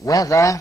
whether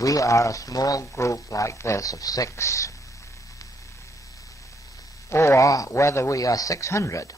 we are a small group like this of 6, or whether we are 600.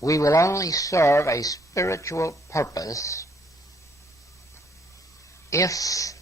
We will only serve a spiritual purpose if,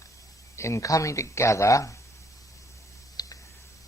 in coming together,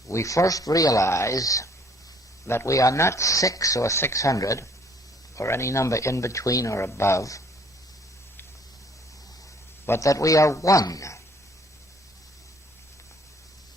we first realize that we are not 6 or 600, or any number in between or above, but that we are one.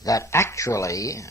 That actually,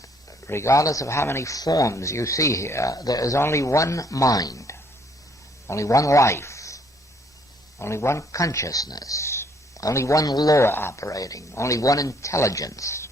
regardless of how many forms you see here, there is only one mind, only one life, only one consciousness, only one law operating, only one intelligence.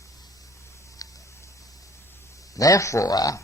Therefore,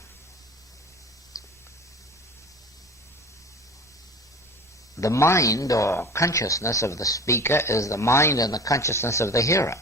the mind or consciousness of the speaker is the mind and the consciousness of the hearer.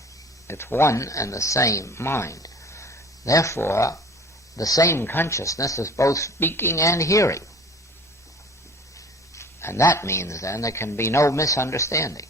It's one and the same mind. Therefore, the same consciousness is both speaking and hearing. And that means then there can be no misunderstanding.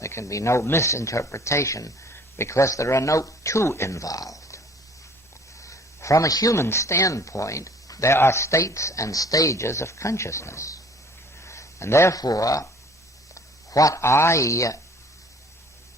There can be no misinterpretation, because there are no two involved. From a human standpoint, there are states and stages of consciousness. And therefore, what I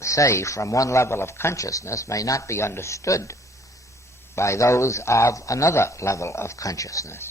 say from one level of consciousness may not be understood by those of another level of consciousness.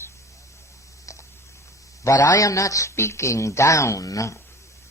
But I am not speaking down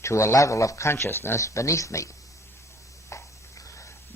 to a level of consciousness beneath me.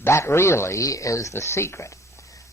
That really is the secret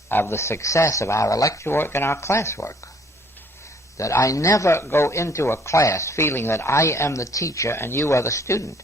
of the success of our lecture work and our classwork. That I never go into a class feeling that I am the teacher and you are the student.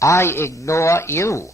I ignore you,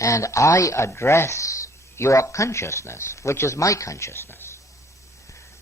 and I address your consciousness, which is my consciousness.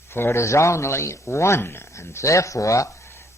For it is only one, and therefore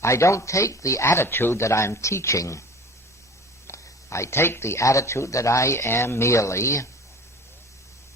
I don't take the attitude that I'm teaching. I take the attitude that I am merely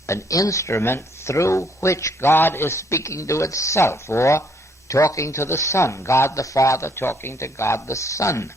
an instrument through which God is speaking to itself, or talking to the Son, God the Father talking to God the Son.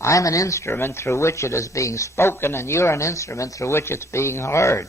I'm an instrument through which it is being spoken, and you're an instrument through which it's being heard.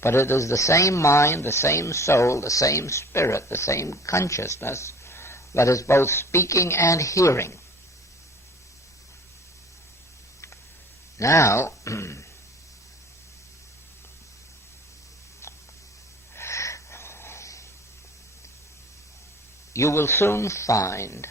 But it is the same mind, the same soul, the same spirit, the same consciousness that is both speaking and hearing. Now, you will soon find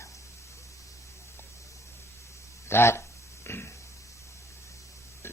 that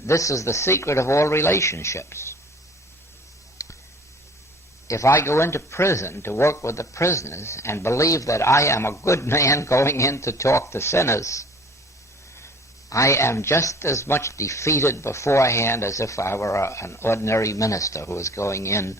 this is the secret of all relationships. If I go into prison to work with the prisoners and believe that I am a good man going in to talk to sinners, I am just as much defeated beforehand as if I were an ordinary minister who is going in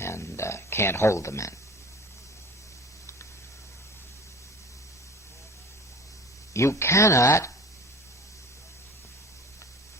and can't hold the men. You cannot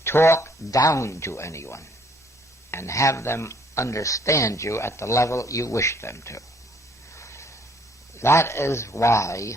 talk down to anyone and have them understand you at the level you wish them to. That is why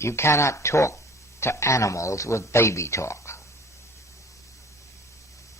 you cannot talk to animals with baby talk.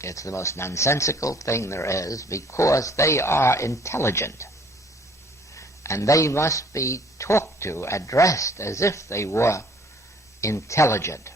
It's the most nonsensical thing there is, because they are intelligent. And they must be talked to, addressed as if they were intelligent,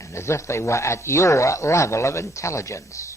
and as if they were at your level of intelligence.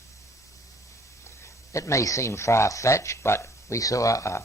It may seem far-fetched, but we saw a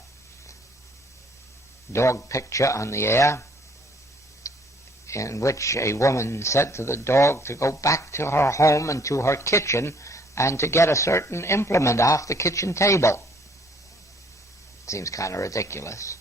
dog picture on the air in which a woman said to the dog to go back to her home and to her kitchen and to get a certain implement off the kitchen table. Seems kind of ridiculous.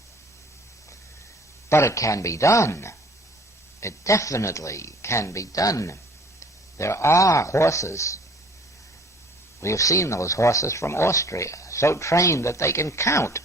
But it can be done. It definitely can be done. There are horses. We have seen those horses from Austria, so trained that they can count.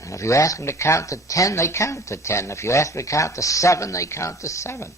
And if you ask them to count to 10, they count to 10. If you ask them to count to 7, they count to 7.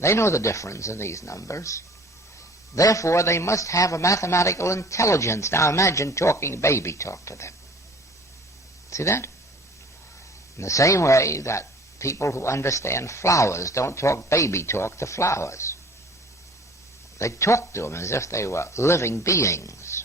They know the difference in these numbers. Therefore, they must have a mathematical intelligence. Now imagine talking baby talk to them. See that? In the same way that people who understand flowers don't talk baby talk to flowers. They talk to them as if they were living beings.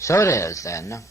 So it is, then,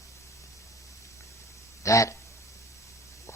that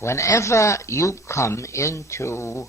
whenever you come into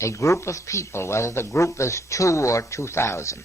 a group of people, whether the group is 2 or 2,000,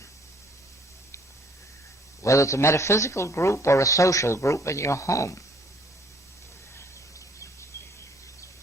whether it's a metaphysical group or a social group in your home,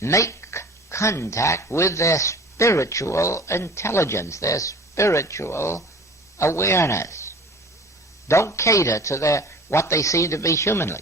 make contact with their spiritual intelligence, their spiritual awareness. Don't cater to what they seem to be humanly.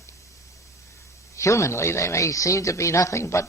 Humanly, they may seem to be nothing but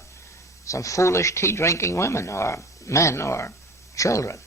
some foolish tea-drinking women or men or children.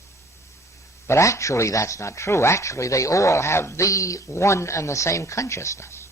But actually, that's not true. Actually, they all have the one and the same consciousness.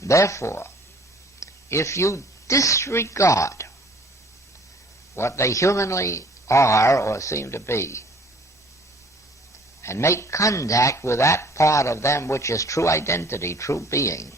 Therefore, if you disregard what they humanly are or seem to be, and make contact with that part of them which is true identity, true being,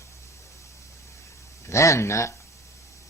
then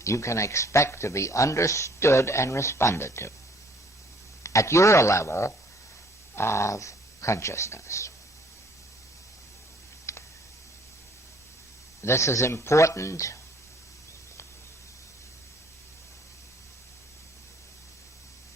you can expect to be understood and responded to at your level of consciousness. This is important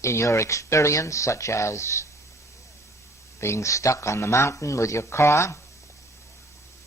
in your experience, such as being stuck on the mountain with your car,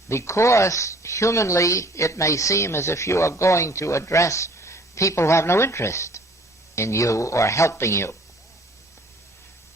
because humanly it may seem as if you are going to address people who have no interest in you or helping you,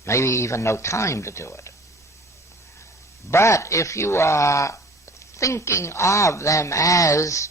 maybe even no time to do it. But if you are thinking of them as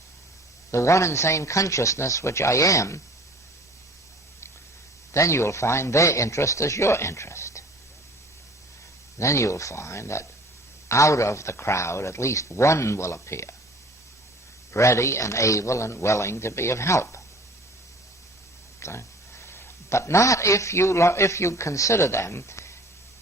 the one and same consciousness which I am, then you'll find their interest is your interest. Then you'll find that out of the crowd at least one will appear, ready and able and willing to be of help. Okay? But not if you consider them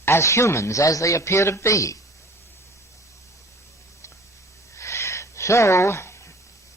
as humans as they appear to be. So,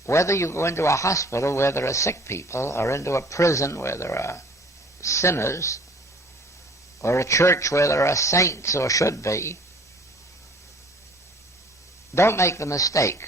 whether you go into a hospital where there are sick people, or into a prison where there are sinners, or a church where there are saints or should be, don't make the mistake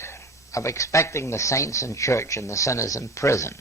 of expecting the saints in church and the sinners in prison,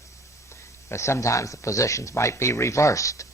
because sometimes the positions might be reversed.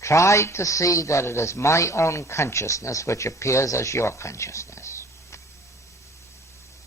Try to see that it is my own consciousness which appears as your consciousness.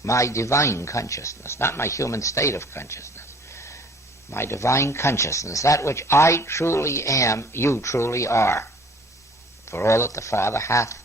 My divine consciousness, not my human state of consciousness. My divine consciousness, that which I truly am, you truly are. For all that the Father hath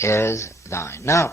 is thine. Now,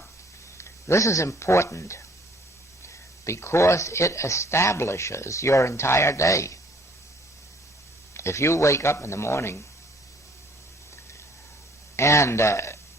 this is important because it establishes your entire day. If you wake up in the morning and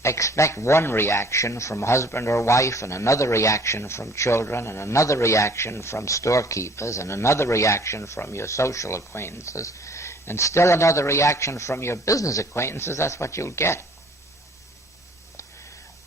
expect one reaction from husband or wife, and another reaction from children, and another reaction from storekeepers, and another reaction from your social acquaintances, and still another reaction from your business acquaintances, that's what you'll get.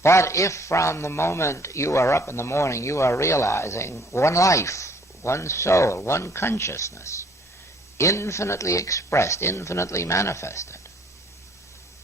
But if from the moment you are up in the morning you are realizing one life, one soul, one consciousness, infinitely expressed, infinitely manifested,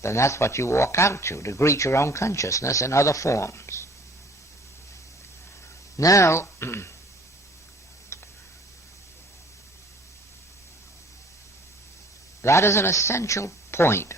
then that's what you walk out to greet your own consciousness in other forms. Now, that is an essential point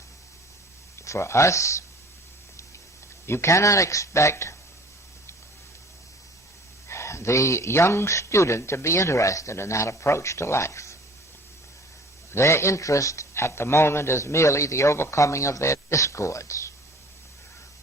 for us. You cannot expect the young student to be interested in that approach to life. Their interest at the moment is merely the overcoming of their discords,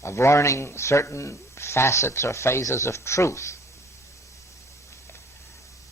of learning certain facets or phases of truth.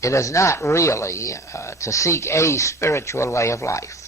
It is not really to seek a spiritual way of life.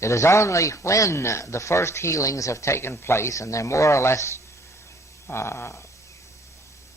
It is only when the first healings have taken place and they're more or less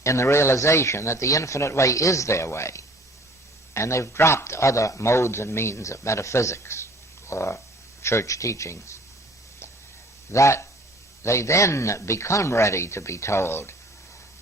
in the realization that the infinite way is their way, and they've dropped other modes and means of metaphysics or church teachings, that they then become ready to be told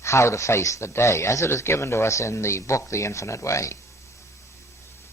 how to face the day, as it is given to us in the book The Infinite Way,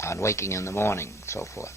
on waking in the morning, and so forth.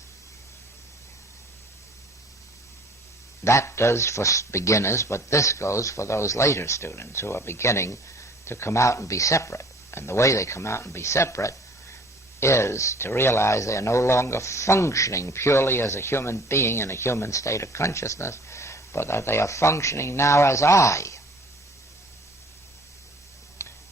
That does for beginners, but this goes for those later students who are beginning to come out and be separate. And the way they come out and be separate is to realize they are no longer functioning purely as a human being in a human state of consciousness, but that they are functioning now as I.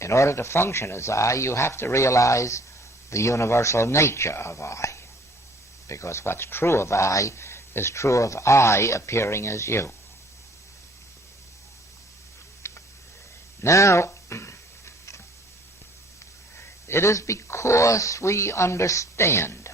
In order to function as I, you have to realize the universal nature of I, because what's true of I is true of I appearing as you. Now, it is because we understand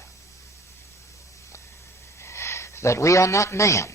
that we are not man,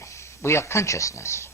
we are consciousness.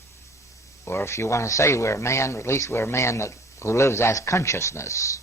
Or if you want to say we're man, at least we're a man who lives as consciousness.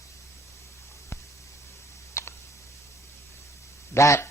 That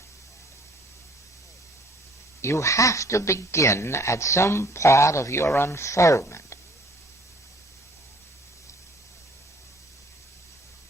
you have to begin at some part of your unfoldment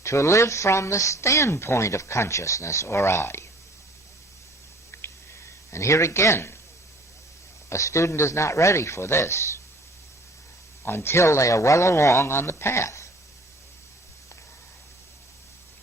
to live from the standpoint of consciousness or I. And here again, a student is not ready for this until they are well along on the path,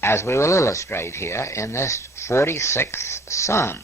as we will illustrate here in this 46th Psalm.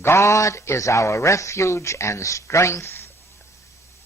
God is our refuge and strength,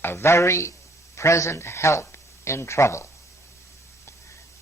a very present help in trouble.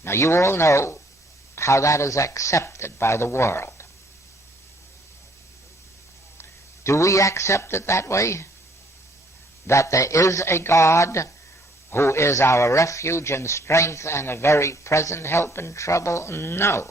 Now you all know how that is accepted by the world. Do we accept it that way? That there is a God who is our refuge and strength and a very present help in trouble? No.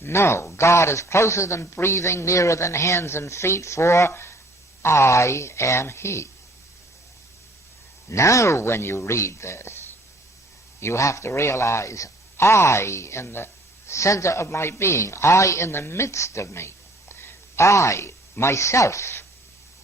No, God is closer than breathing, nearer than hands and feet, for I am He. Now when you read this, you have to realize I in the center of my being, I in the midst of me, I, myself,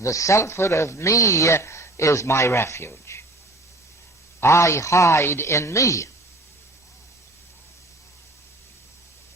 the selfhood of me is my refuge. I hide in me.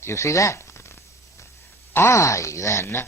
Do you see that? I, then,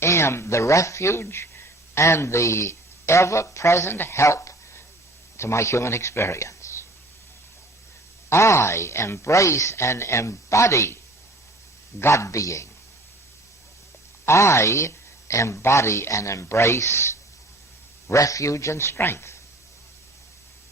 am the refuge and the ever-present help to my human experience. I embrace and embody God-being. I embody and embrace refuge and strength.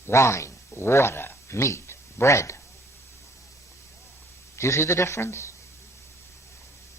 Wine, water, meat, bread. Do you see the difference?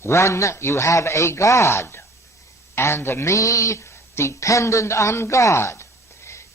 One, you have a God, and a me dependent on God.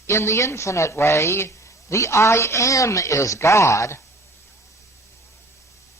In the infinite way, the I am is God,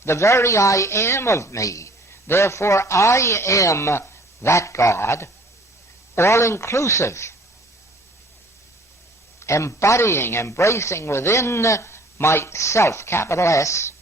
the very I am of me. Therefore, I am that God, all-inclusive, embodying, embracing within myself, capital S,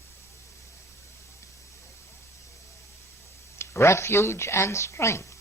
refuge and strength.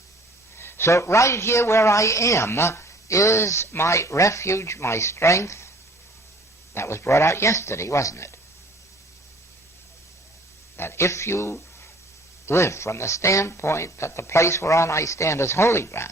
So right here where I am is my refuge, my strength. That was brought out yesterday, wasn't it? That if you live from the standpoint that the place whereon I stand is holy ground,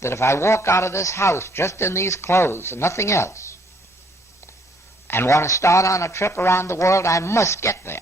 that if I walk out of this house just in these clothes and nothing else, and want to start on a trip around the world, I must get there.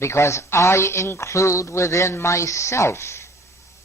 Because I include within myself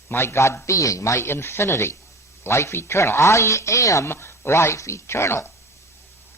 my God-being, my infinity, life eternal. I am life eternal.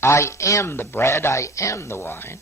I am the bread, I am the wine.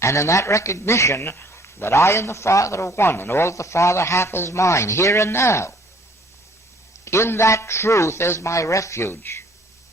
And in that recognition that I and the Father are one, and all that the Father hath is mine, here and now, in that truth is my refuge,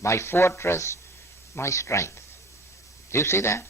my fortress, my strength. Do you see that?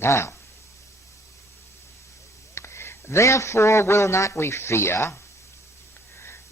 Now, therefore will not we fear,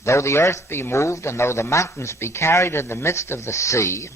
though the earth be moved, and though the mountains be carried in the midst of the sea,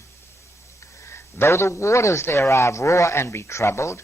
Though the waters thereof roar and be troubled,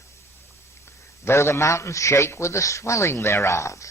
though the mountains shake with the swelling thereof.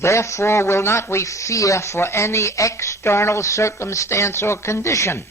Therefore will not we fear for any external circumstance or condition.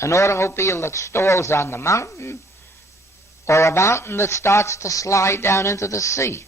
An automobile that stalls on the mountain, or a mountain that starts to slide down into the sea.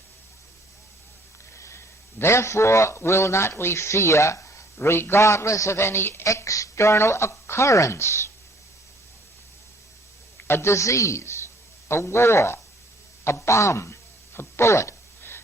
Therefore will not we fear, regardless of any external occurrence, a disease, a war, a bomb, a bullet.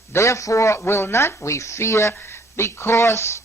Therefore will not we fear, because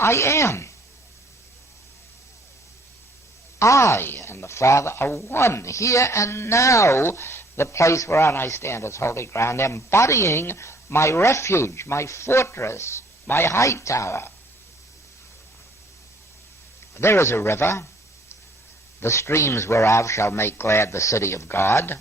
I am. I and the Father are one. Here and now, the place whereon I stand is holy ground, embodying my refuge, my fortress, my high tower. There is a river, the streams whereof shall make glad the city of God.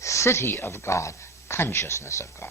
City of God, consciousness of God.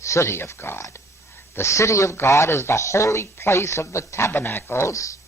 City of God. The city of God is the holy place of the tabernacles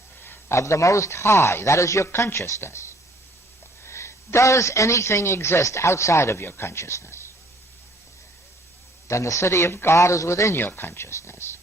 of the Most High. That is your consciousness. Does anything exist outside of your consciousness? Then the city of God is within your consciousness.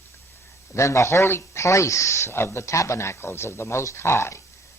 Then the holy place of the tabernacles of the Most High,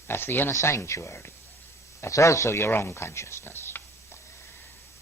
that's the inner sanctuary. That's also your own consciousness.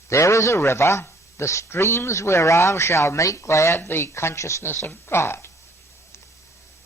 There is a river, the streams whereof shall make glad the consciousness of God.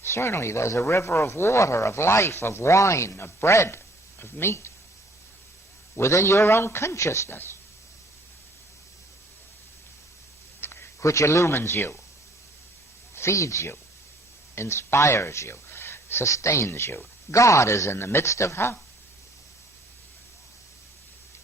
Certainly there's a river of water, of life, of wine, of bread, of meat, within your own consciousness, which illumines you, feeds you, inspires you, sustains you. God is in the midst of her,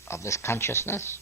of this consciousness.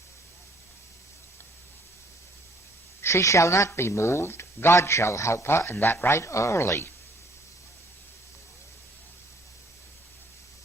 She shall not be moved. God shall help her, and that right early.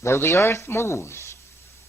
Though the earth moves,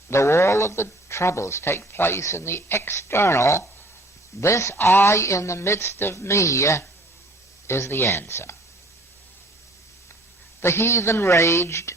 though all of the troubles take place in the external, this I in the midst of me is the answer. The heathen raged.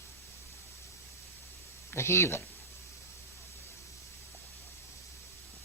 The heathen.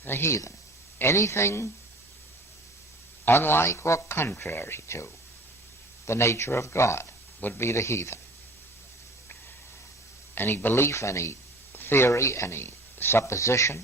The heathen. Anything unlike or contrary to the nature of God would be the heathen. Any belief, any theory, any supposition,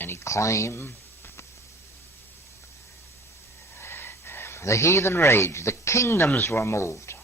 any claim. The heathen raged. The kingdoms were moved.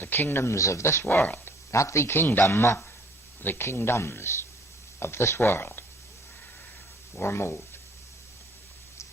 The kingdoms of this world, not the kingdom, the kingdoms of this world were moved.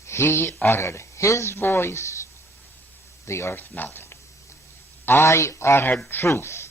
He uttered his voice, the earth melted. I uttered truth.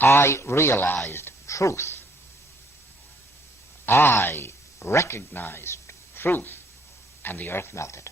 I realized truth. I recognized truth, and the earth melted.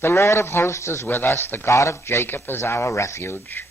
The Lord of hosts is with us. The God of Jacob is our refuge.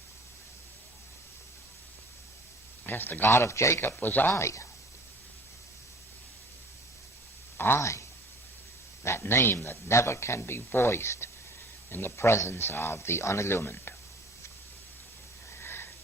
Yes, the God of Jacob was I. I. That name that never can be voiced in the presence of the unillumined.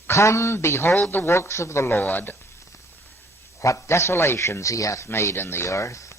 Come, behold the works of the Lord, what desolations he hath made in the earth.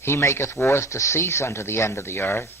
He maketh wars to cease unto the end of the earth.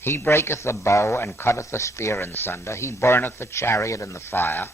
He breaketh the bow and cutteth the spear in sunder. He burneth the chariot in the fire.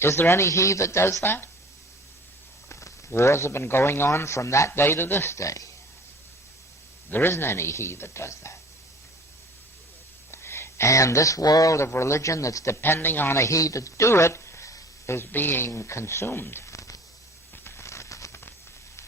Is there any he that does that? Wars have been going on from that day to this day. There isn't any he that does that. And this world of religion that's depending on a he to do it is being consumed.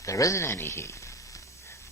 There isn't any he.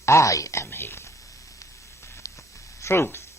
I am he. Truth.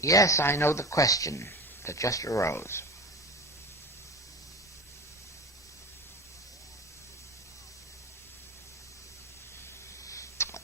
Yes, I know the question that just arose.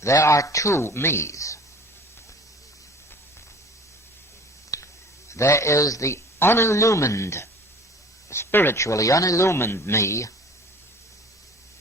There are two me's. There is the unillumined spiritually unillumined me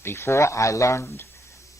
before I learned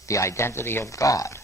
the identity of God.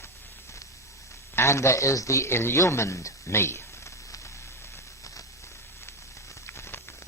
And there is the illumined me,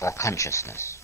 or consciousness.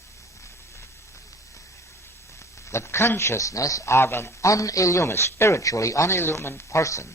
The consciousness of an unillumined, spiritually unillumined person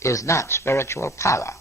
is not spiritual power.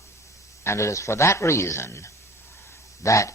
And it is for that reason that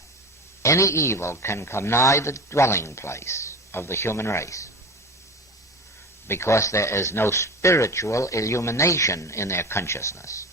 any evil can come nigh the dwelling place of the human race, because there is no spiritual illumination in their consciousness.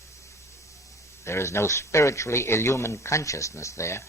There is no spiritually illumined consciousness there.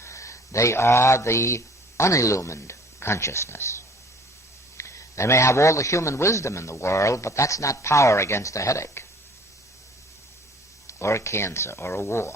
They are the unillumined consciousness. They may have all the human wisdom in the world, but that's not power against a headache, or a cancer, or a war.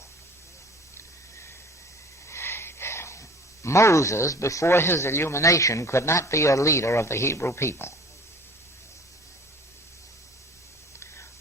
Moses, before his illumination, could not be a leader of the Hebrew people.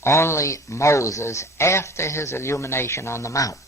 Only Moses, after his illumination on the mount.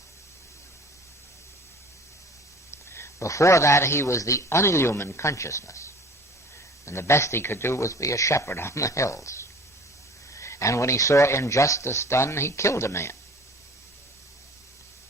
Before that, he was the unillumined consciousness, and the best he could do was be a shepherd on the hills. And when he saw injustice done, he killed a man,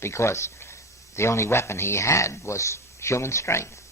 because the only weapon he had was human strength.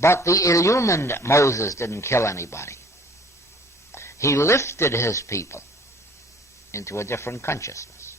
But the illumined Moses didn't kill anybody. He lifted his people into a different consciousness.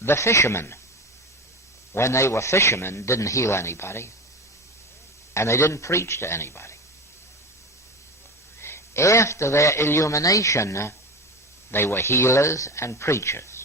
The fishermen, when they were fishermen, didn't heal anybody, and they didn't preach to anybody. After their illumination, they were healers and preachers.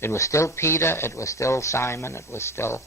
It was still Peter, it was still Simon, it was still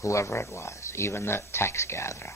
whoever it was, even the tax gatherer.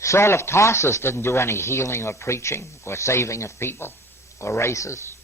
Saul of Tarsus didn't do any healing or preaching or saving of people or races,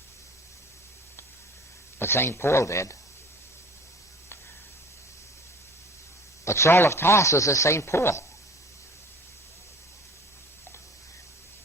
but St. Paul did. But Saul of Tarsus is St. Paul.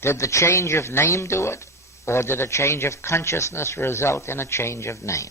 Did the change of name do it, or did a change of consciousness result in a change of name?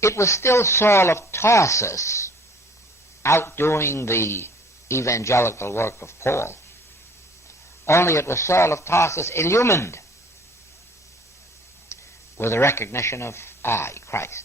It was still Saul of Tarsus outdoing the evangelical work of Paul, only it was Saul of Tarsus illumined with a recognition of I, Christ.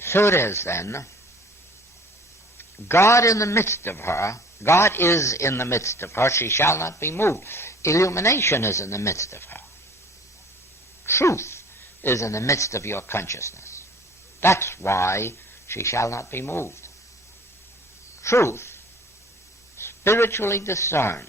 So it is then, God in the midst of her, God is in the midst of her, she shall not be moved. Illumination is in the midst of her. Truth is in the midst of your consciousness. That's why she shall not be moved. Truth, spiritually discerned,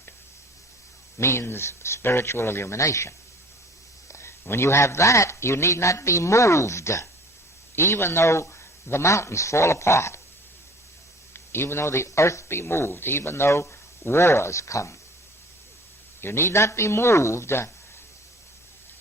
means spiritual illumination. When you have that, you need not be moved, even though the mountains fall apart, even though the earth be moved, even though wars come. You need not be moved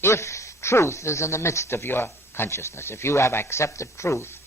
if truth is in the midst of your consciousness. If you have accepted truth,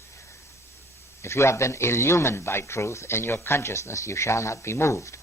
if you have been illumined by truth in your consciousness, you shall not be moved.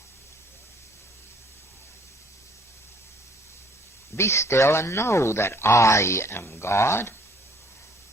Be still and know that I am God.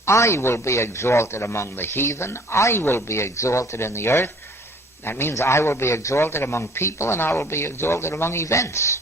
I will be exalted among the heathen. I will be exalted in the earth. That means I will be exalted among people, and I will be exalted among events.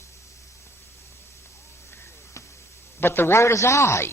But the word is I.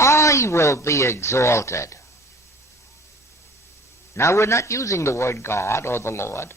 I will be exalted. Now we're not using the word God or the Lord.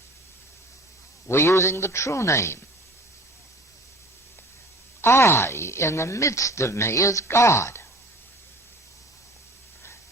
We're using the true name. I, in the midst of me, is God.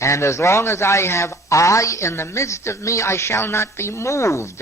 And as long as I have I in the midst of me, I shall not be moved.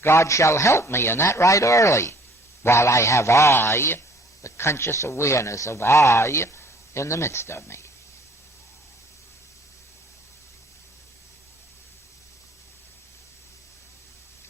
God shall help me in that right early, while I have I, the conscious awareness of I, in the midst of me.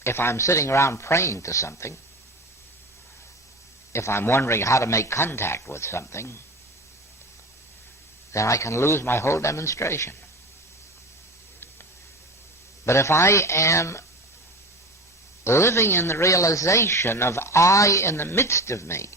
If I'm sitting around praying to something, if I'm wondering how to make contact with something, then I can lose my whole demonstration. But if I am living in the realization of I in the midst of me.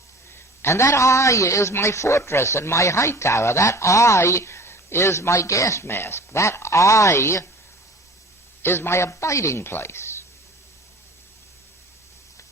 And that I is my fortress and my high tower. That I is my gas mask. That I is my abiding place.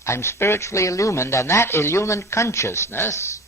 I'm spiritually illumined, and that illumined consciousness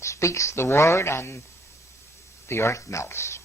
speaks the word and the earth melts.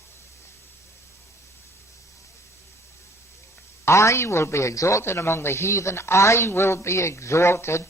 I will be exalted among the heathen. I will be exalted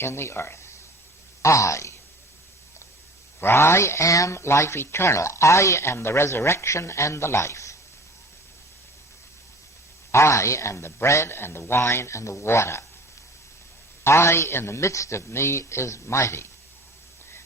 in the earth. For I am life eternal. I am the resurrection and the life. I am the bread and the wine and the water. I in the midst of me is mighty.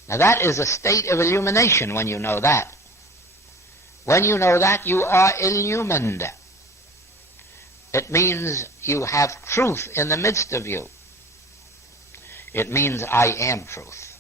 Now that is a state of illumination when you know that. When you know that, you are illumined. It means you have truth in the midst of you. It means I am truth.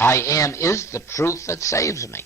I am is the truth that saves me.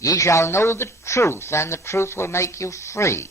Ye shall know the truth, and the truth will make you free.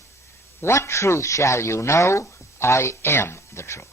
What truth shall you know? I am the truth.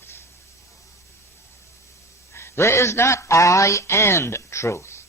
There is not I and truth.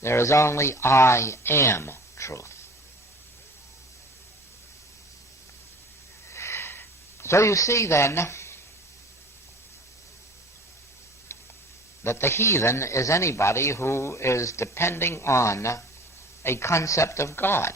There is only I am truth. So you see then that the heathen is anybody who is depending on a concept of God.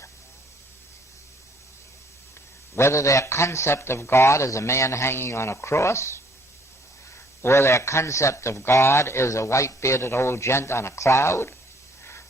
Whether their concept of God is a man hanging on a cross, or their concept of God is a white-bearded old gent on a cloud,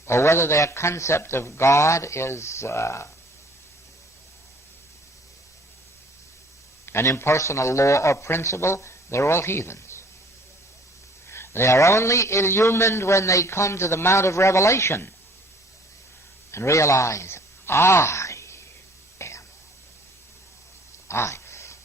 or whether their concept of God is an impersonal law or principle, they're all heathens. They are only illumined when they come to the Mount of Revelation and realize, I am. I.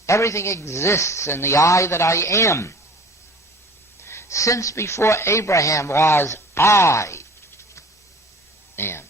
Everything exists in the I that I am. Since before Abraham was, I am.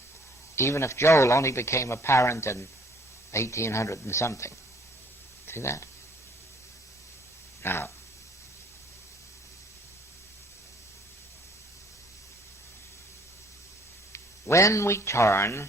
Even if Joel only became apparent in 1800 and something. See that? Now, when we turn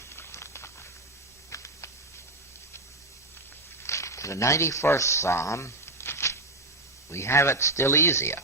to the 91st Psalm, we have it still easier.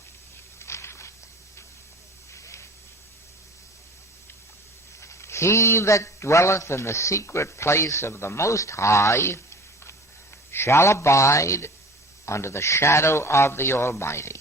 He that dwelleth in the secret place of the Most High shall abide under the shadow of the Almighty.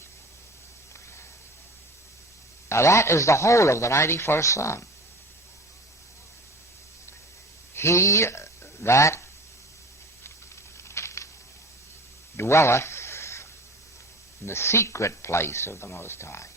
Now that is the whole of the 91st Psalm. He that dwelleth in the secret place of the Most High.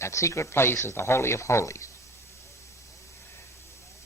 That secret place is the Holy of Holies.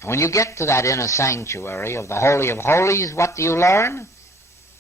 And when you get to that inner sanctuary of the Holy of Holies, what do you learn?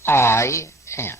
I am.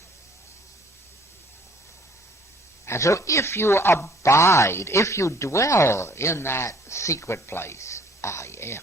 And so if you abide, if you dwell in that secret place, I am,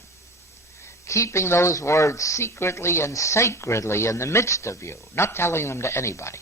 keeping those words secretly and sacredly in the midst of you, not telling them to anybody,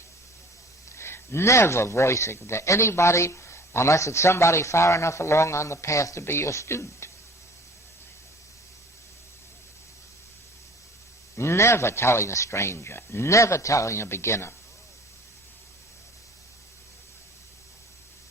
never voicing them to anybody unless it's somebody far enough along on the path to be your student. Never telling a stranger, never telling a beginner,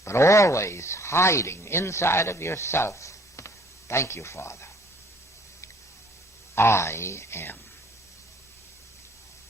but always hiding inside of yourself. Thank you, Father. I am.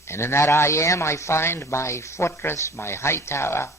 And in that I am, I find my fortress, my high tower.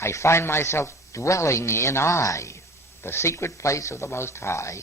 I find myself dwelling in I, the secret place of the Most High,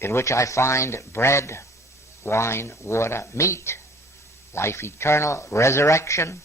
in which I find bread, wine, water, meat, life eternal, resurrection.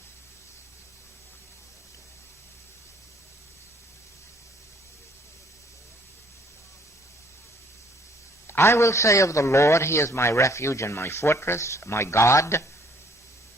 I will say of the Lord, He is my refuge and my fortress, my God.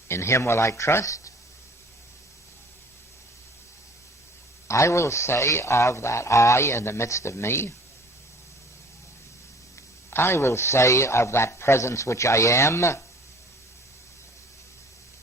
In Him will I trust. I will say of that I in the midst of me, I will say of that presence which I am,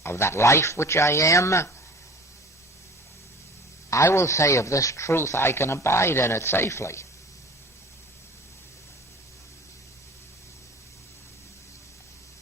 of that life which I am, I will say of this truth I can abide in it safely.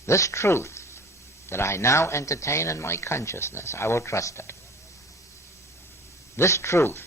This truth that I now entertain in my consciousness, I will trust it. This truth,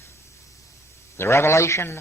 the revelation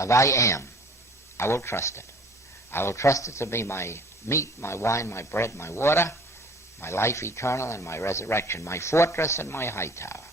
of I am, I will trust it. I will trust it to be my meat, my wine, my bread, my water, my life eternal, and my resurrection, my fortress and my high tower.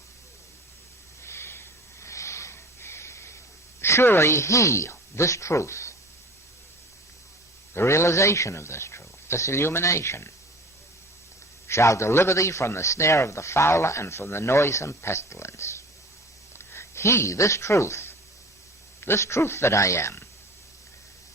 Surely he, this truth, the realization of this truth, this illumination, shall deliver thee from the snare of the fowler and from the noisome pestilence. He, this truth that I am,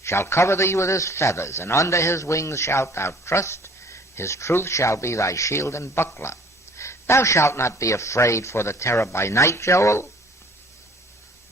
shall cover thee with his feathers, and under his wings shalt thou trust. His truth shall be thy shield and buckler. Thou shalt not be afraid for the terror by night, Joel,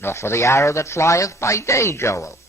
nor for the arrow that flieth by day, Joel.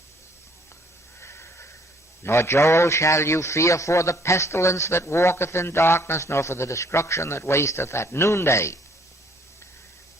Nor, Joel, shall you fear for the pestilence that walketh in darkness, nor for the destruction that wasteth at noonday.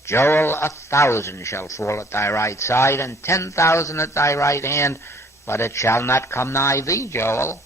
Joel, 1,000 shall fall at thy right side, and 10,000 at thy right hand, but it shall not come nigh thee, Joel.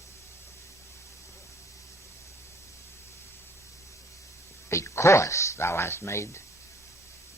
Because thou hast made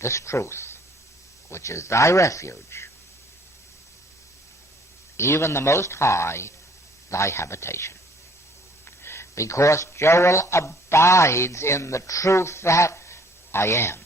this truth, which is thy refuge, even the Most High, thy habitation. Because Joel abides in the truth that I am.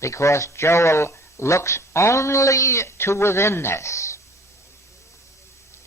Because Joel looks only to withinness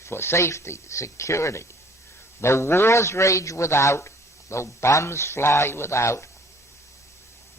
for safety, security. Though wars rage without, though bombs fly without,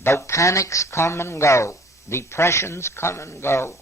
though panics come and go, depressions come and go,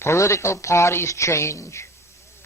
political parties change,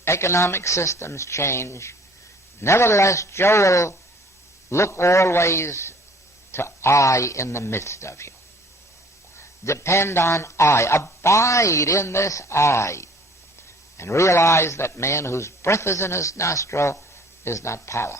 economic systems change, nevertheless Joel look always to I in the midst of you. Depend on I. Abide in this I. And realize that man whose breath is in his nostril is not power.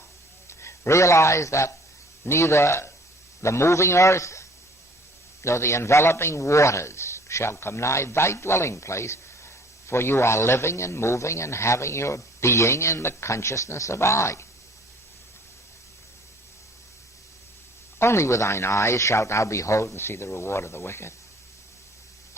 Realize that neither the moving earth nor the enveloping waters shall come nigh thy dwelling place, for you are living and moving and having your being in the consciousness of I. Only with thine eyes shalt thou behold and see the reward of the wicked.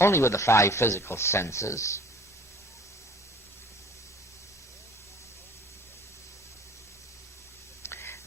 Only with the 5 physical senses.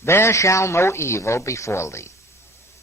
There shall no evil befall thee,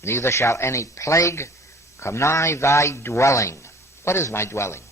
neither shall any plague come nigh thy dwelling. What is my dwelling?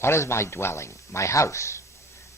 What is my dwelling? My house.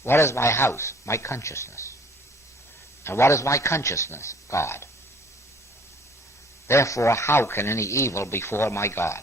What is my house? My consciousness. And what is my consciousness? God. Therefore, how can any evil befall my God?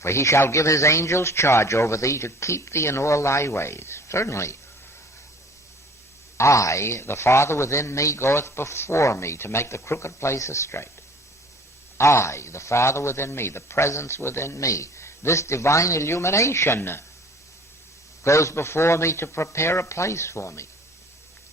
For he shall give his angels charge over thee to keep thee in all thy ways. Certainly, I, the Father within me, goeth before me to make the crooked places straight. I, the Father within me, the presence within me, this divine illumination goes before me to prepare a place for me,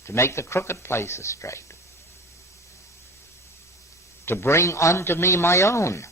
to make the crooked places straight, to bring unto me my own.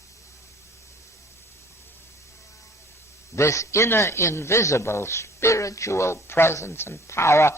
This inner, invisible, spiritual presence and power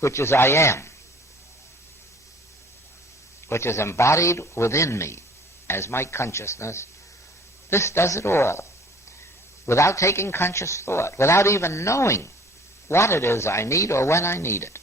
which is I am, which is embodied within me as my consciousness, this does it all, without taking conscious thought, without even knowing what it is I need or when I need it.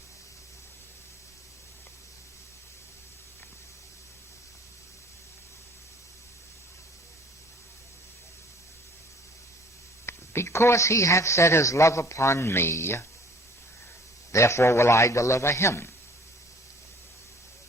Because he hath set his love upon me, therefore will I deliver him.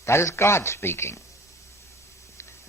That is God speaking.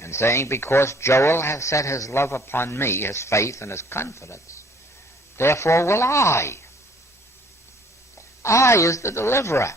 And saying, because Joel hath set his love upon me, his faith and his confidence, therefore will I. I is the deliverer.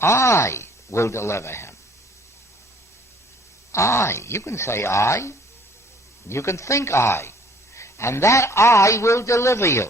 I will deliver him. I. You can say I. You can think I, and that I will deliver you.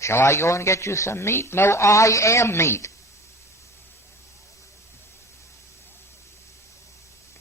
Shall I go and get you some meat? No, I am meat.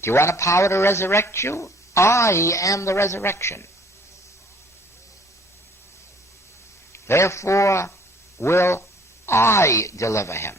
Do you want a power to resurrect you? I am the resurrection. Therefore will I deliver him.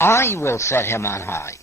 I will set him on high,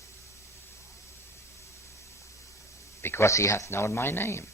because he hath known my name.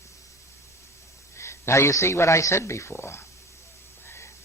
Now you see what I said before,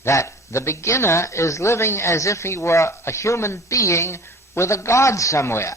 that the beginner is living as if he were a human being with a God somewhere,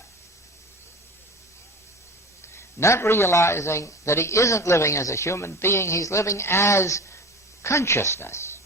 not realizing that he isn't living as a human being, he's living as consciousness,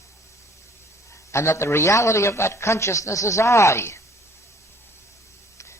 and that the reality of that consciousness is I.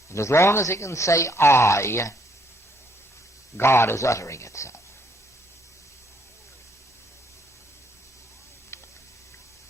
And as long as he can say I, God is uttering itself.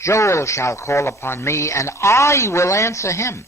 Joel shall call upon me, and I will answer him.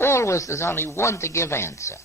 Always there's only one to give answer.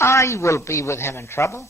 I will be with him in trouble.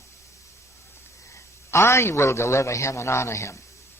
I will deliver him and honor him.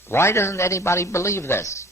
Why doesn't anybody believe this?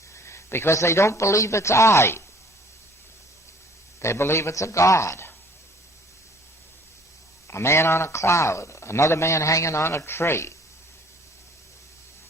Because they don't believe it's I. They believe it's a God. A man on a cloud, another man hanging on a tree,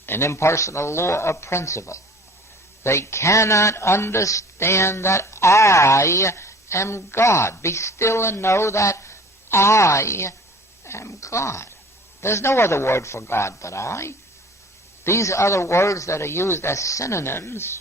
an impersonal law or principle. They cannot understand that I am God. Be still and know that I am God. There's no other word for God but I. These other words that are used as synonyms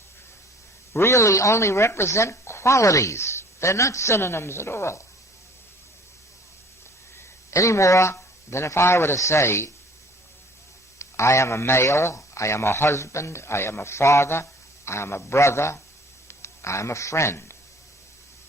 really only represent qualities. They're not synonyms at all. Any more than if I were to say, I am a male, I am a husband, I am a father, I am a brother, I am a friend.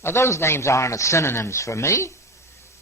Now those names aren't synonyms for me.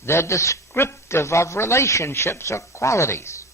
They're descriptive of relationships or qualities.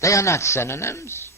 They are not synonyms.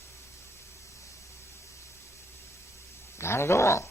Not at all.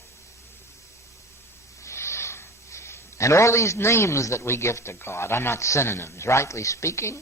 And all these names that we give to God are not synonyms, rightly speaking.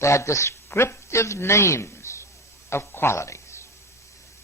They are descriptive names of qualities.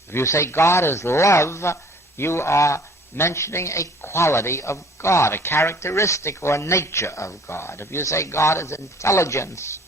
If you say God is love, you are mentioning a quality of God, a characteristic or nature of God. If you say God is intelligence,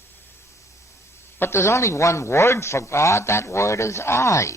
but there's only one word for God, that word is I.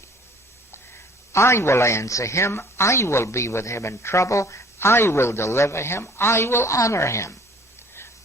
I will answer him, I will be with him in trouble, I will deliver him, I will honor him.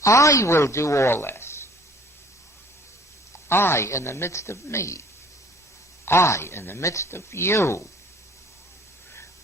I will do all this. I in the midst of me. I in the midst of you.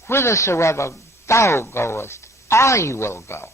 Whithersoever thou goest, I will go.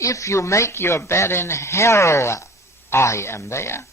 If you make your bed in hell, I am there.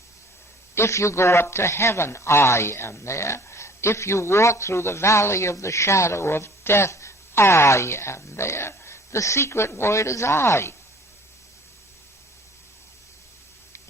If you go up to heaven, I am there. If you walk through the valley of the shadow of death, I am there. The secret word is I.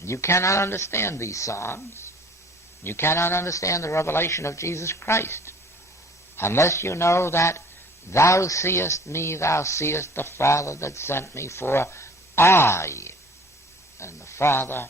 You cannot understand these Psalms. You cannot understand the revelation of Jesus Christ unless you know that thou seest me, thou seest the Father that sent me, for I and the Father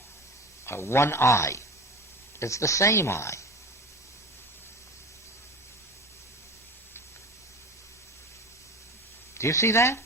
are one I. It's the same I. Do you see that?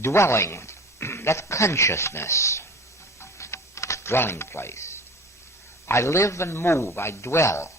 Dwelling, that's consciousness. Dwelling place. I live and move, I dwell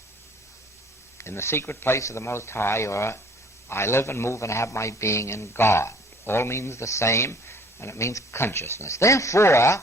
in the secret place of the Most High, or I live and move and have my being in God. All means the same, and it means consciousness. Therefore,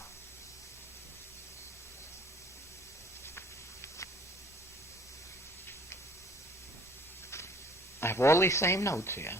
I have all these same notes here.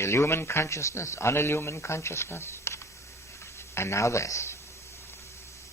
Illumined consciousness, unillumined consciousness, and now this.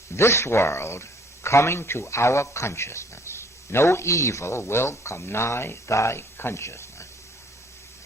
This world coming to our consciousness, no evil will come nigh thy consciousness,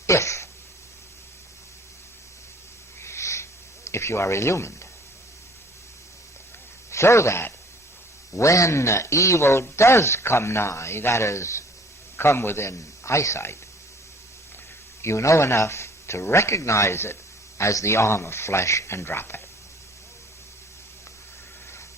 if if you are illumined. So that when evil does come nigh, that is, come within eyesight, you know enough to recognize it as the arm of flesh and drop it.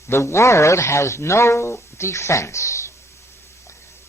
The world has no defense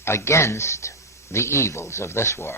against the evils of this world.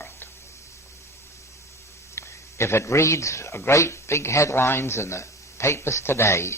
If it reads great big headlines in the papers today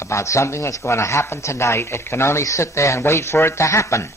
about something that's going to happen tonight, it can only sit there and wait for it to happen.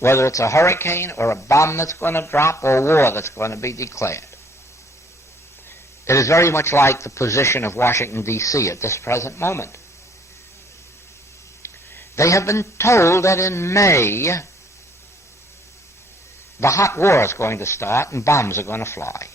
Whether it's a hurricane or a bomb that's going to drop or war that's going to be declared. It is very much like the position of Washington, D.C. at this present moment. They have been told that in May the hot war is going to start and bombs are going to fly.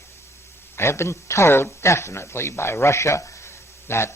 They have been told definitely by Russia that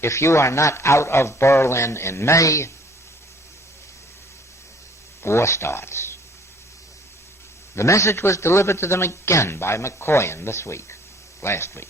if you are not out of Berlin in May, war starts. The message was delivered to them again by McCoyan last week.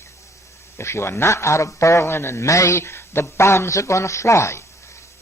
If you are not out of Berlin in May, the bombs are going to fly.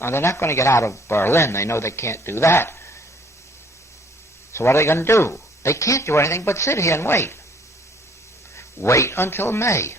Now, they're not going to get out of Berlin. They know they can't do that. So what are they going to do? They can't do anything but sit here and wait. Wait until May.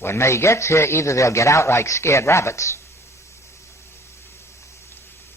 When May gets here, either they'll get out like scared rabbits,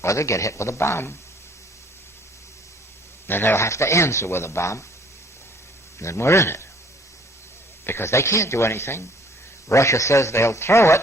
or they'll get hit with a bomb. Then they'll have to answer with a bomb. And then we're in it. Because they can't do anything. Russia says they'll throw it.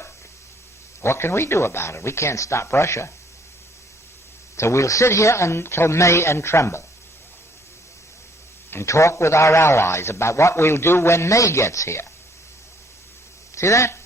What can we do about it? We can't stop Russia. So we'll sit here until May and tremble. And talk with our allies about what we'll do when May gets here. See that?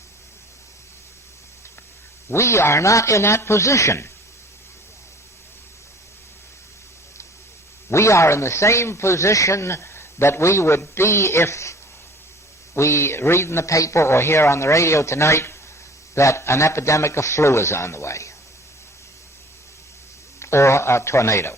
We are not in that position. We are in the same position that we would be if we read in the paper or hear on the radio tonight that an epidemic of flu is on the way, or a tornado.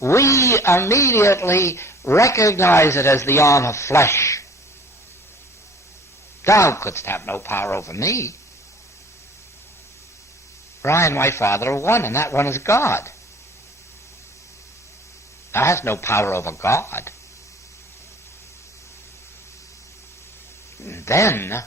We immediately recognize it as the arm of flesh. Thou couldst have no power over me. For I and my Father are one, and that one is God. Thou hast no power over God. And then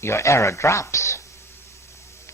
your error drops.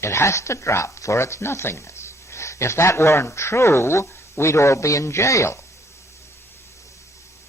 It has to drop for its nothingness. If that weren't true, we'd all be in jail.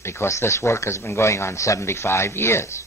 Because this work has been going on 75 years.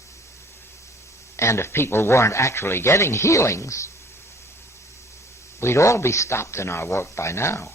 And if people weren't actually getting healings, we'd all be stopped in our work by now.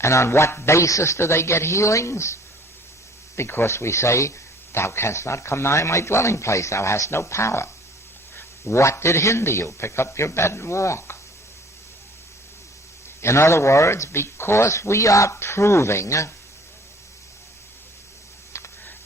And on what basis do they get healings? Because we say, thou canst not come nigh my dwelling place, thou hast no power. What did hinder you? Pick up your bed and walk. In other words, because we are proving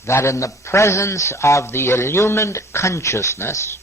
that in the presence of the illumined consciousness,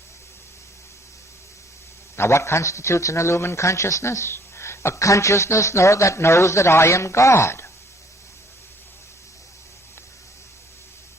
now what constitutes an illumined consciousness? A consciousness that knows that I am God.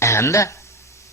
And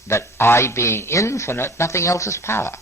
that I being infinite, nothing else is power.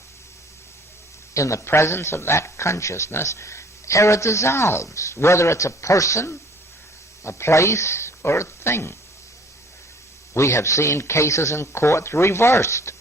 In the presence of that consciousness, error dissolves, whether it's a person, a place, or a thing. We have seen cases in courts reversed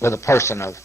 with a person of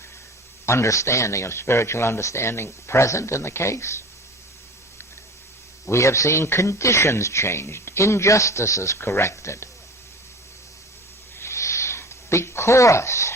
understanding, of spiritual understanding, present in the case. We have seen conditions changed, injustices corrected. Because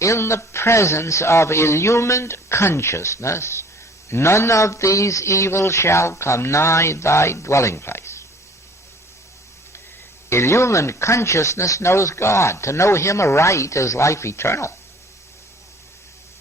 in the presence of illumined consciousness, none of these evils shall come nigh thy dwelling place. Illumined consciousness knows God. To know him aright is life eternal.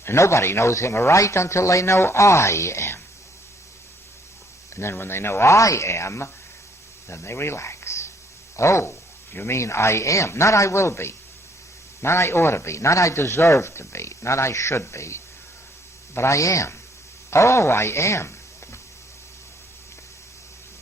And nobody knows him aright until they know I am. And then when they know I am, then they relax. Oh, you mean I am. Not I will be. Not I ought to be. Not I deserve to be. Not I should be. But I am. Oh, I am.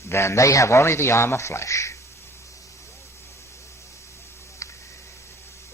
Then they have only the arm of flesh.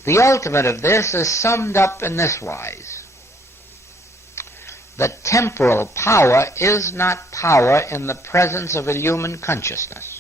The ultimate of this is summed up in this wise. The temporal power is not power in the presence of illumined consciousness.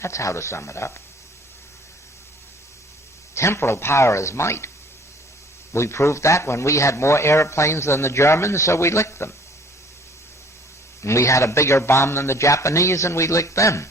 That's how to sum it up. Temporal power is might. We proved that when we had more airplanes than the Germans, so we licked them. And we had a bigger bomb than the Japanese, and we licked them.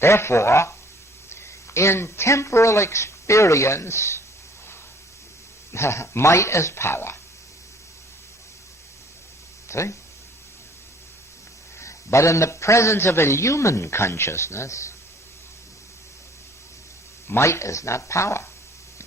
Therefore, in temporal experience, might is power. See? But in the presence of illumined consciousness, might is not power.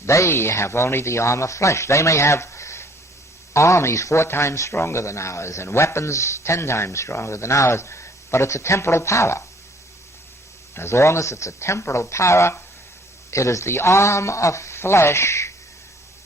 They have only the arm of flesh. They may have armies 4 times stronger than ours and weapons 10 times stronger than ours, but it's a temporal power. As long as it's a temporal power, it is the arm of flesh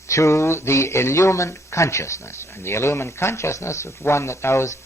to the illumined consciousness. And the illumined consciousness is one that knows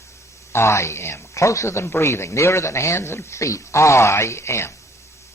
I am. Closer than breathing, nearer than hands and feet, I am.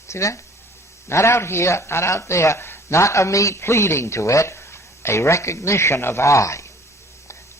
See that? Not out here, not out there, not a me pleading to it, a recognition of I.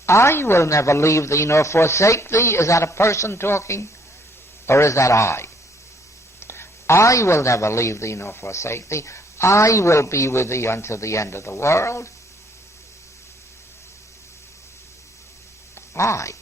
I will never leave thee nor forsake thee. Is that a person talking? Or is that I? I will never leave thee nor forsake thee. I will be with thee unto the end of the world. I.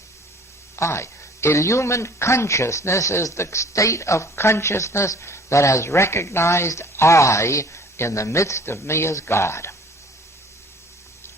Illumined consciousness is the state of consciousness that has recognized I in the midst of me as God.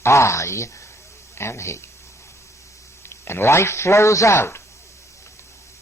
I am He. And life flows out.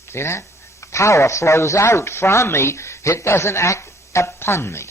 See that? Power flows out from me. It doesn't act upon me.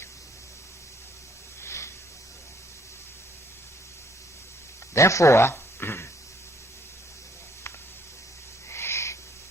Therefore,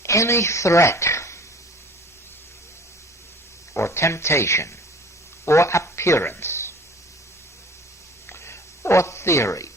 any threat or temptation or appearance or theory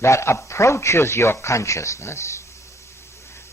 that approaches your consciousness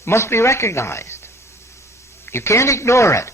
must be recognized. You can't ignore it.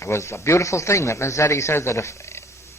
It was a beautiful thing that Mazzetti says that if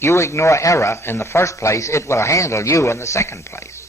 you ignore error in the first place, it will handle you in the second place.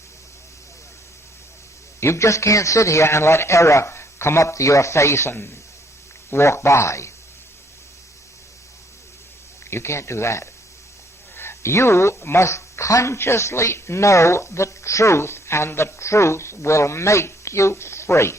You just can't sit here and let error come up to your face and walk by. You can't do that. You must consciously know the truth, and the truth will make you free.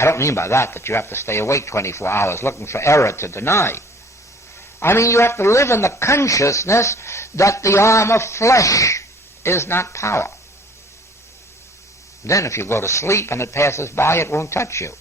I don't mean by that you have to stay awake 24 hours looking for error to deny. I mean you have to live in the consciousness that the arm of flesh is not power. Then if you go to sleep and it passes by, it won't touch you.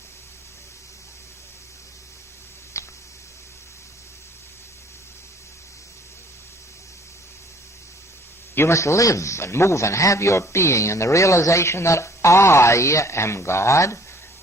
You must live and move and have your being in the realization that I am God,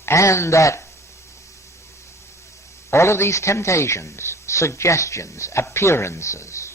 and that all of these temptations, suggestions, appearances,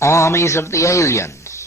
armies of the aliens,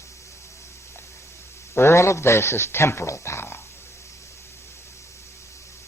all of this is temporal power.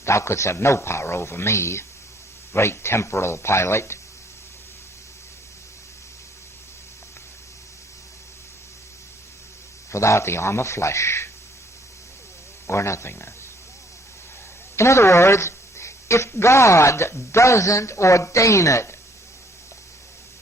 Thou couldst have no power over me, great temporal pilot. For thou art the arm of flesh, or nothingness. In other words, if God doesn't ordain it,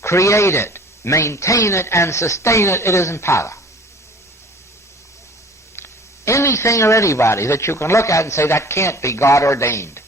create it, maintain it, and sustain it, it isn't power. Anything or anybody that you can look at and say that can't be God ordained.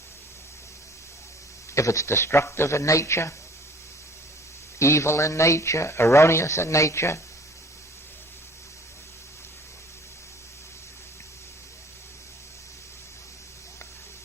If it's destructive in nature, evil in nature, erroneous in nature,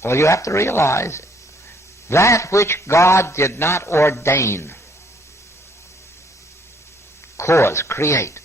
well, you have to realize that which God did not ordain, cause, create,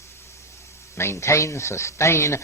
maintain, sustain,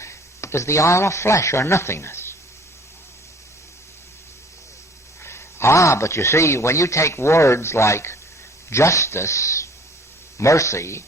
is the arm of flesh or nothingness. But you see, when you take words like justice, mercy,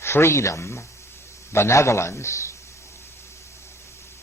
freedom, benevolence,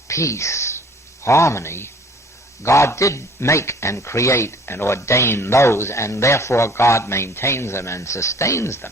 peace, harmony, God did make and create and ordain those, and therefore God maintains them and sustains them.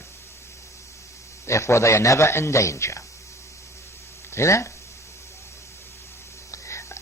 Therefore they are never in danger. See that?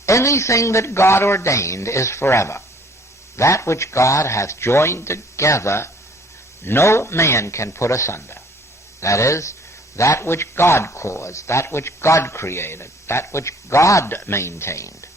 Anything that God ordained is forever. That which God hath joined together, no man can put asunder. That is, that which God caused, that which God created, that which God maintained.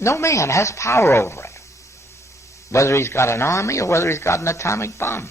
No man has power over it, whether he's got an army or whether he's got an atomic bomb.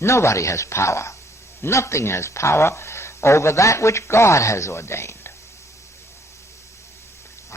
Nobody has power. Nothing has power over that which God has ordained.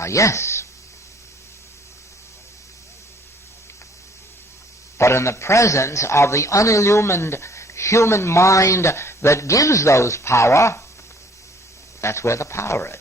Yes. But in the presence of the unillumined human mind that gives those power, that's where the power is.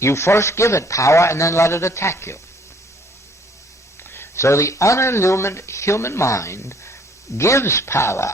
You first give it power and then let it attack you. So the unillumined human mind gives power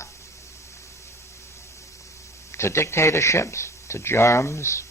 to dictatorships, to germs,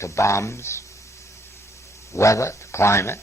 to bombs, weather, to climate.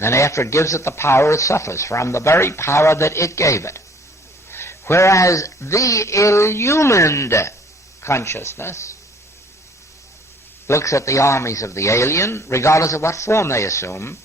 And after it gives it the power, it suffers from the very power that it gave it. Whereas the illumined consciousness looks at the armies of the alien, regardless of what form they assume,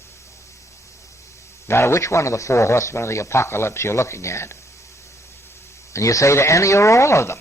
no matter which one of the four horsemen of the apocalypse you're looking at, and you say to any or all of them,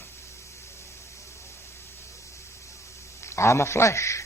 arm of flesh,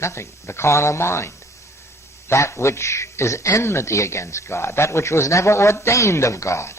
nothing, the carnal mind, that which is enmity against God, that which was never ordained of God,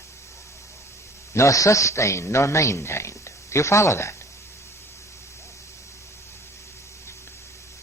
nor sustained, nor maintained. Do you follow that?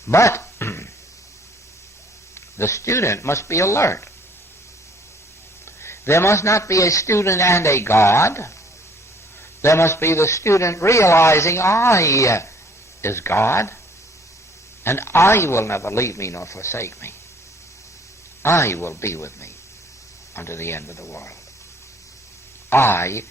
But the student must be alert. There must not be a student and a God. There must be the student realizing I is God, and I will never leave me nor forsake me. I will be with me unto the end of the world. I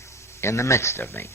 in the midst of me.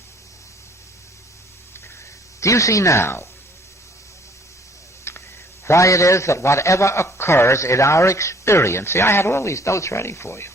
Do you see now why it is that whatever occurs in our experience, see, I had all these notes ready for you.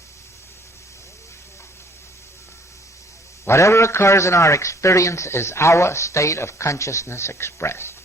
Whatever occurs in our experience is our state of consciousness expressed.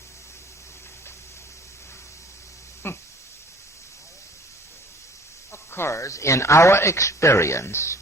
Occurs in our experience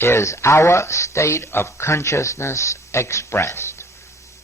is our state of consciousness expressed.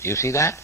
Do you see that?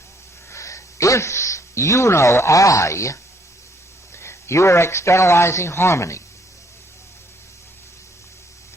If you know I, you are externalizing harmony.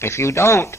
If you don't,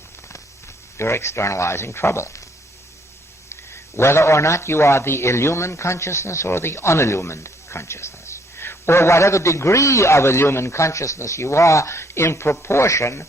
you're externalizing trouble. Whether or not you are the illumined consciousness or the unillumined consciousness, or whatever degree of illumined consciousness you are, in proportion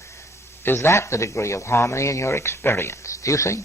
is that the degree of harmony in your experience. Do you see?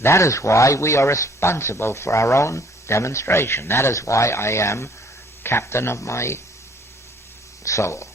That is why we are responsible for our own demonstration. That is why I am captain of my soul,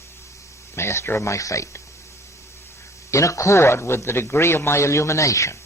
master of my fate, in accord with the degree of my illumination.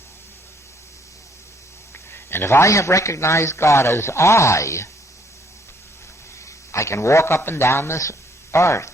And if I have recognized God as I can walk up and down this earth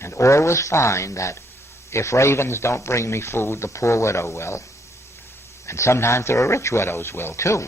and always find that if ravens don't bring me food, the poor widow will. And sometimes there are rich widows will too.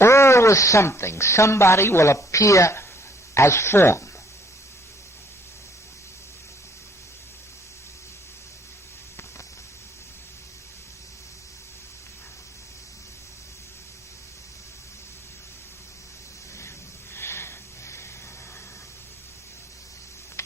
Always something, somebody will appear as form.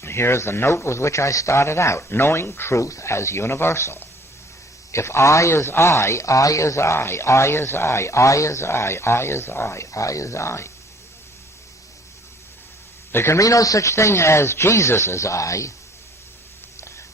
Here's the note with which I started out, knowing truth as universal. If I is I, I is I, I is I, I is I, I is I, I is I. There can be no such thing as Jesus is I,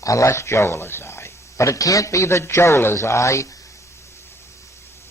unless Joel is I. But it can't be that Joel is I,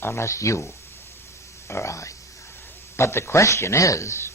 unless you are I. But the question is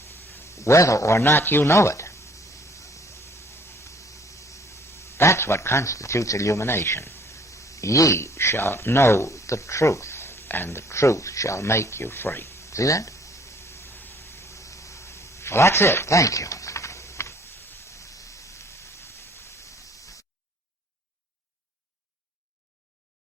whether or not you know it. That's what constitutes illumination. Ye shall know the truth. and the truth shall make you free. See that? Well, that's it. Thank you.